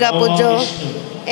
দুর্গা পুজো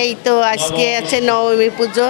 এই তো আজকে আছে নবমী পুজো,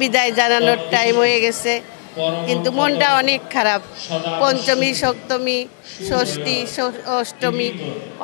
বিদায় জানানোর টাইম হয়ে গেছে, কিন্তু মনটা অনেক খারাপ। পঞ্চমী, সপ্তমী, ষষ্ঠী, অষ্টমী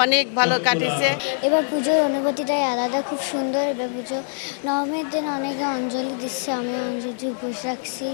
অনেক ভালো কাটিছে। এবার পুজোর অনুভূতিটাই আলাদা, খুব সুন্দর। এবার পুজো নবমীর দিন অনেকে অঞ্জলি দিচ্ছে, আমি অঞ্জলি উপোস রাখছি।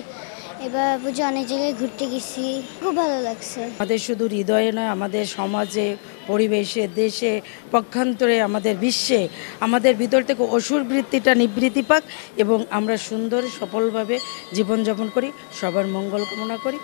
এবার পুজো অনেক জায়গায় ঘুরতে গেছি, খুব ভালো লাগছে। আমাদের শুধু হৃদয়ে নয়, আমাদের সমাজে, পরিবেশে, দেশে, পক্ষান্তরে, আমাদের বিশ্বে আমাদের ভিতর থেকে অসুর বৃত্তিটা নিবৃত্তি পাক এবং আমরা সুন্দর সফলভাবে জীবনযাপন করি। সবার মঙ্গল কামনা করি।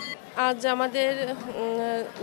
আজ আমাদের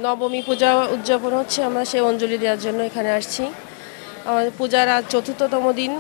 নবমী পূজা উদযাপন হচ্ছে, আমরা সেই অঞ্জলি দেওয়ার জন্য এখানে আসছি। আমাদের পূজার আজ ৪র্থতম দিন,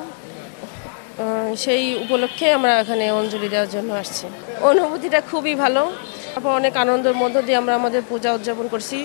সেই উপলক্ষে আমরা এখানে অঞ্জলি দেওয়ার জন্য আসছি। অনুভূতিটা খুবই ভালো, তারপর অনেক আনন্দের মধ্য দিয়ে আমরা আমাদের পূজা উদযাপন করছি।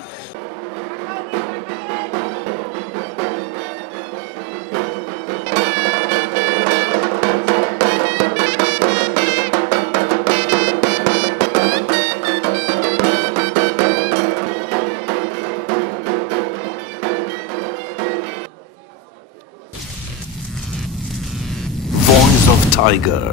Voice of Tiger.